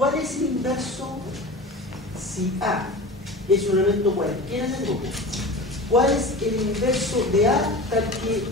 ¿Cuál es el inverso si A es un elemento cualquiera en el grupo? ¿Cuál es el inverso de A tal que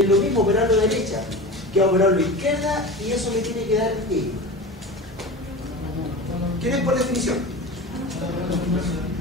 es lo mismo operarlo a la derecha que operarlo a la izquierda y eso me tiene que dar E? ¿Quién es por definición?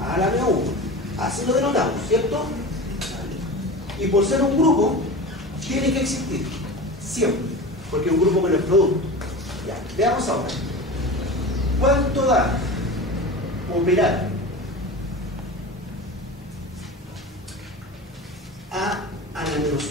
A la menos 1. Así lo denotamos, ¿cierto? Y por ser un grupo, tiene que existir. Siempre. Porque es un grupo con el producto. Ya, veamos ahora. ¿Cuánto da operar A la menos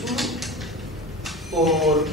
1 por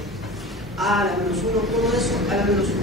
A la menos 1, todo eso a la menos 1?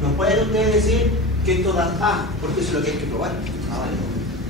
No pueden ustedes decir que esto da A, porque eso es lo que hay que probar.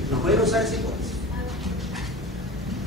No pueden usar esa hipótesis.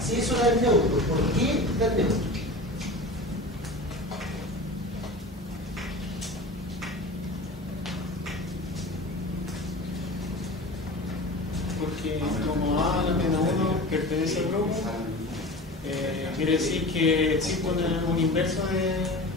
Si eso da el neutro, ¿por qué da el neutro? Porque como A la menos 1 pertenece al grupo, quiere decir que existe un inverso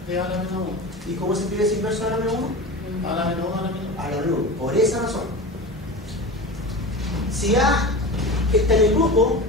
de A la menos 1. ¿Y cómo se escribe ese inverso a la menos 1? A la menos 1, a la menos 1. A la menos 1. Por esa razón. Si A está en el grupo,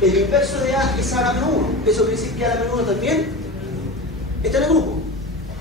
el inverso de A es A la menos 1. Eso quiere decir que A la menos 1 también está en el grupo.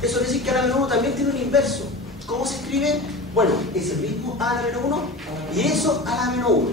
Eso quiere decir que A la menos 1 también tiene un inverso. ¿Cómo se escribe? Bueno, es el mismo A la menos 1 y eso a la menos 1.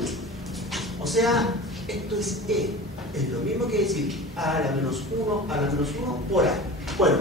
O sea, esto es E. Es lo mismo que decir A la menos 1 por A. Bueno,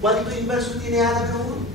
¿cuántos inversos tiene A la menos 1?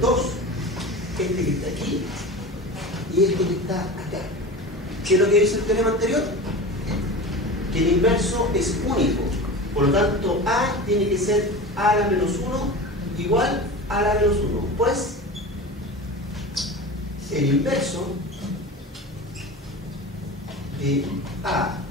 2. Este que está aquí y este que está acá. ¿Qué es lo que dice el teorema anterior? Que el inverso es único. Por lo tanto, A tiene que ser A la menos 1 igual a la menos 1. Pues, el inverso de A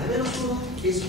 la menos 1 es 1.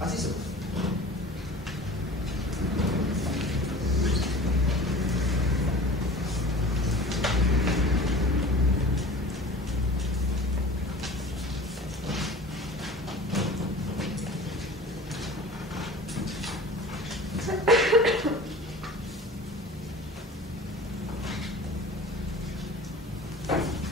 Así se puede.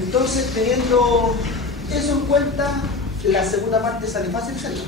Entonces, teniendo eso en cuenta, la segunda parte sale fácil de salir.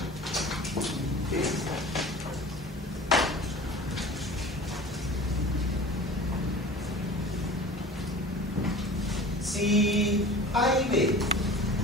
Si A y B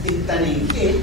están en G,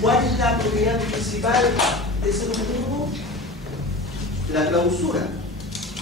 ¿cuál es la propiedad principal de ser un grupo? La clausura.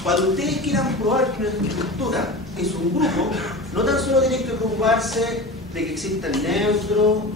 Cuando ustedes quieran probar que una estructura es un grupo, no tan solo tienen que preocuparse de que exista el neutro,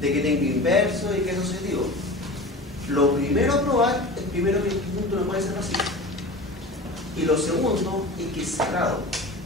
de que tenga inverso y que es asociativo. Lo primero a probar es primero que el punto no puede ser vacío. Y lo segundo es que es cerrado.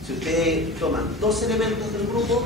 Si ustedes toman dos elementos del grupo,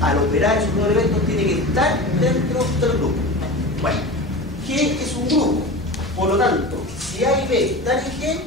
al operar esos dos elementos tienen que estar dentro del grupo. Bueno, G es un grupo. Por lo tanto, si A y B están en G,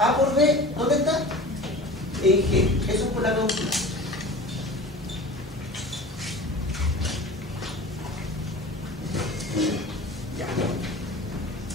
A por B, ¿dónde está? En G. Eso es por la clausura. Ya.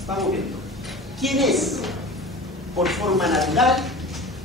Vamos viendo. ¿Quién es, por forma natural,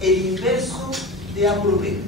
el inverso de A por B?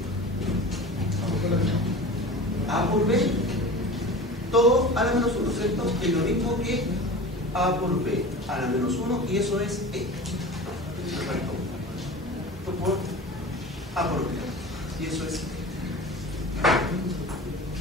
A por B, todo a la menos 1, ¿cierto? Es lo mismo que A por B a la menos 1 y eso es E. Perfecto. Esto por A por B. Y eso es E.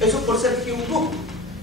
Eso es por ser G un grupo.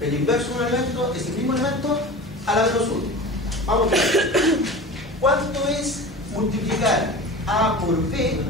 El inverso de un elemento es el mismo elemento a la menos 1. Vamos a ver. ¿Cuánto es multiplicar A por B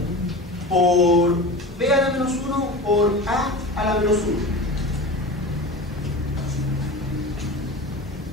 por B a la menos 1 por A la menos 1?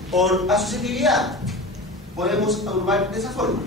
Por asociatividad, podemos agrupar de esa forma.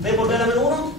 B por B a la menos 1,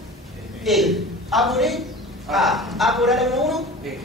E. A por E, A por A a la menos 1, E.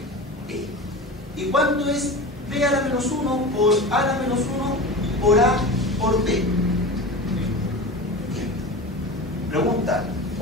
¿Y cuánto es B a la menos 1 por A a la menos 1 por A por B?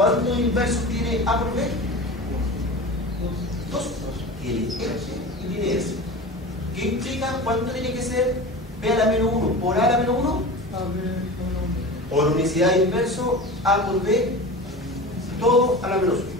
¿Cuántos inversos tiene A por B? 2. Tiene X y tiene S. ¿Qué implica cuánto tiene que ser B a la menos 1 por A a la menos 1? Por unicidad de inverso, A por B, todo a la menos 1.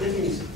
Definición.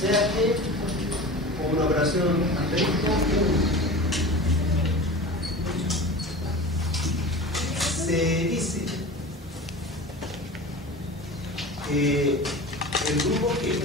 Sea que con una operación asterisco se dice que el grupo G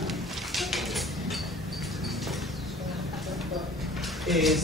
es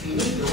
finito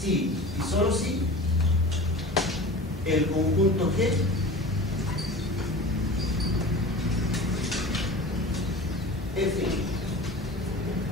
si y solo si el conjunto G es finito.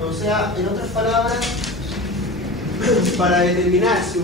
O sea, en otras palabras, para determinar si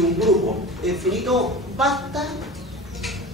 un grupo es finito, basta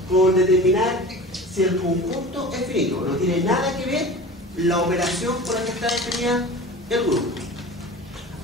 con determinar si el conjunto es finito. No tiene nada que ver la operación por la que está definida el grupo.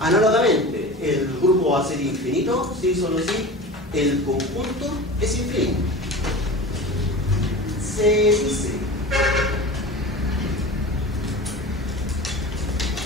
Análogamente, el grupo va a ser infinito si solo si el conjunto es infinito. Se dice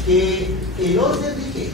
que el orden de G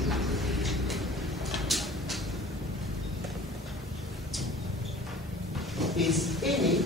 es n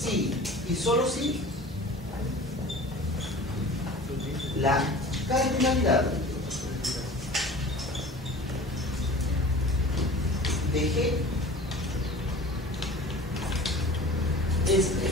si y solo si la cardinalidad de G es n.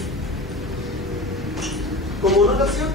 Como notación,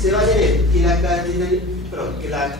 se va a tener que la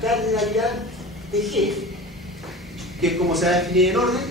cardinalidad de G, que es como se va a definir en orden,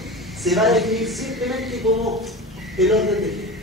se va a definir simplemente como el orden de G.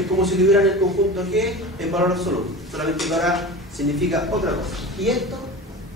Es como si tuvieran el conjunto G en valor absoluto, solamente que ahora significa otra cosa. Y esto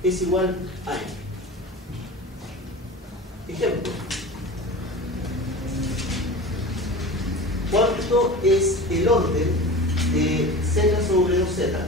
es igual a n. Ejemplo. ¿Cuánto es el orden de z sobre 2z?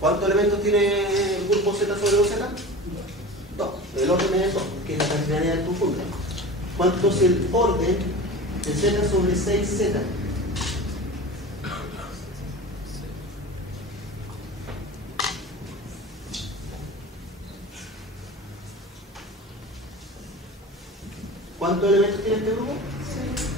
¿Cuántos elementos tiene el grupo Z sobre 2Z? 2. El orden es 2, que es la cardinalidad del conjunto. ¿Cuánto es el orden de Z sobre 6Z? ¿Cuántos elementos tiene este grupo?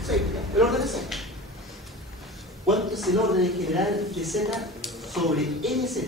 6. El orden es 6. ¿Cuánto es el orden en general de Z sobre NZ?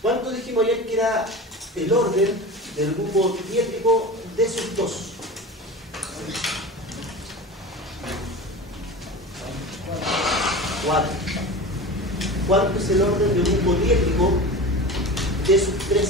¿Cuánto dijimos ayer que era el orden del grupo diétrico de sus dos? 4. ¿Cuánto es el orden del grupo diétrico de sus 3?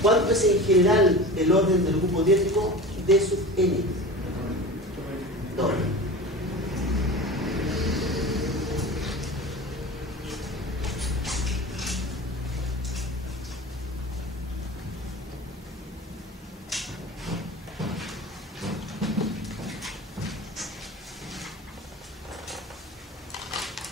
¿Cuánto es en general el orden del grupo diétrico de sub n? 2.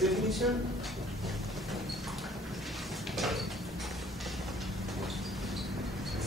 Definición.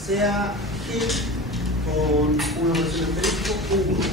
Sea G con una operación asterisco un grupo.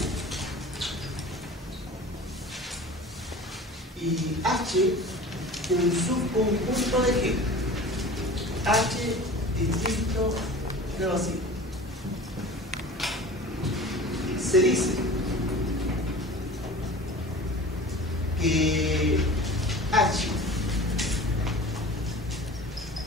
Y H un subconjunto de G. H distinto de vacío. se dice que H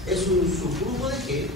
es un subgrupo de G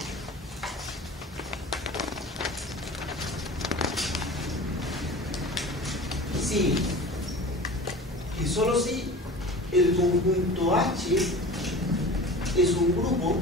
si y solo si el conjunto H es un grupo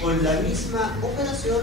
con la misma operación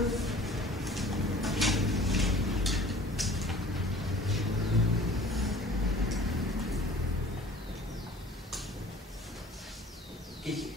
que G.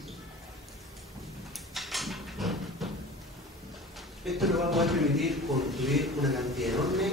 Esto nos va a poder permitir construir una cantidad enorme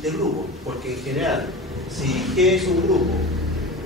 de grupos, porque en general, si G es un grupo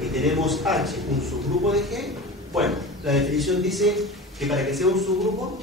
y tenemos H, un subgrupo de G, bueno, la definición dice que para que sea un subgrupo,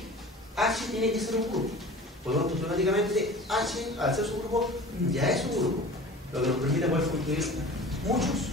H tiene que ser un grupo. Por lo tanto, automáticamente H, al ser subgrupo, ya es un grupo, lo que nos permite poder construir muchos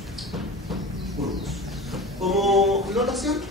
grupos. Como notación,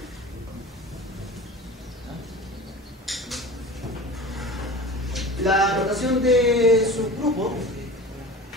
la notación de subgrupo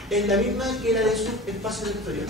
es la misma que la de subespacio vectorial.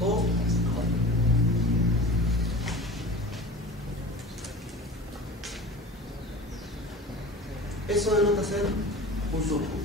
O eso denota ser un subgrupo.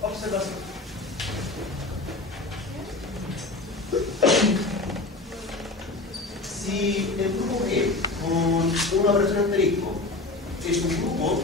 Observación. Si el grupo G con una operación asterisco es un grupo,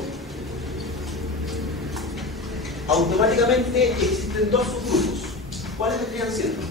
automáticamente existen dos subgrupos. ¿Cuáles vendrían siendo?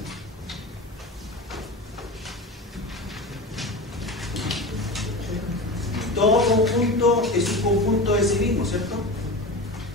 Todo conjunto es un conjunto de sí mismo, ¿cierto?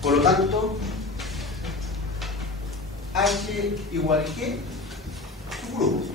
Por lo tanto, H igual que subgrupo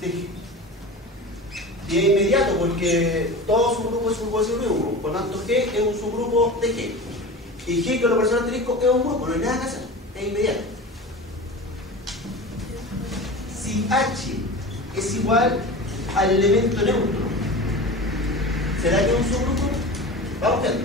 de G. Y es inmediato porque todo subgrupo es un grupo de sí mismo. Por lo tanto, G es un subgrupo de G. Y G con la operación asterisco es un grupo, no hay nada que hacer, es inmediato. Si H es igual al elemento neutro, ¿será que es un subgrupo? Vamos viendo.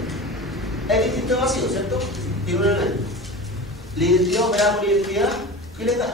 Es distinto de vacío, ¿cierto? Tiene un elemento. La identidad operada por la identidad, ¿qué le da?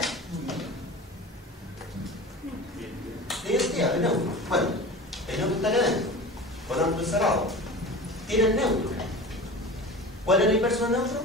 La identidad, el neutro. Bueno, el neutro está acá adentro, por lo tanto es cerrado. Tiene el neutro. ¿Cuál es el inverso del neutro?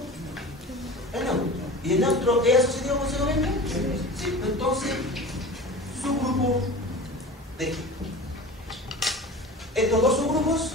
El neutro. ¿Y el neutro es asociativo consigo mismo? Sí, entonces, subgrupo de G. Estos dos subgrupos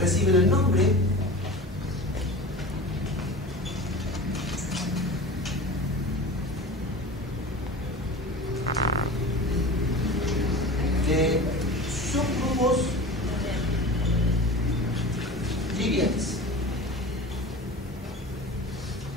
reciben el nombre de subgrupos triviales.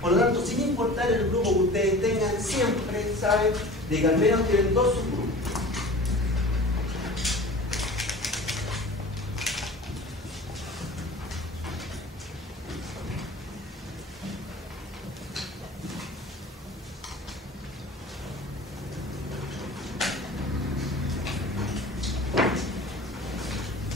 Por lo tanto, sin importar el grupo que ustedes tengan, siempre saben de que al menos tienen dos subgrupos.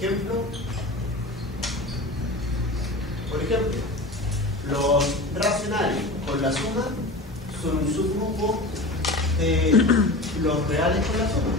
Ejemplo, por ejemplo, los racionales con la suma son un subgrupo de los reales con la suma,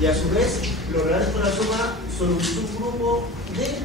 y a su vez los reales con la suma son un subgrupo de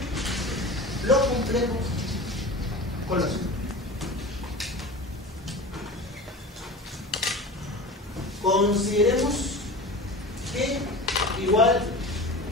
los complejos con la suma. Consideremos que igual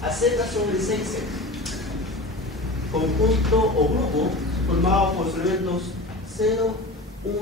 a z sobre 6z, conjunto o grupo formado por los elementos 0, 1,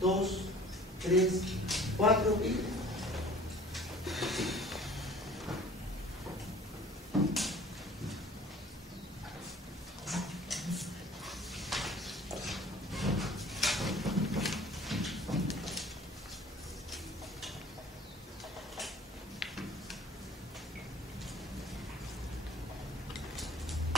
2, 3, 4 y 5.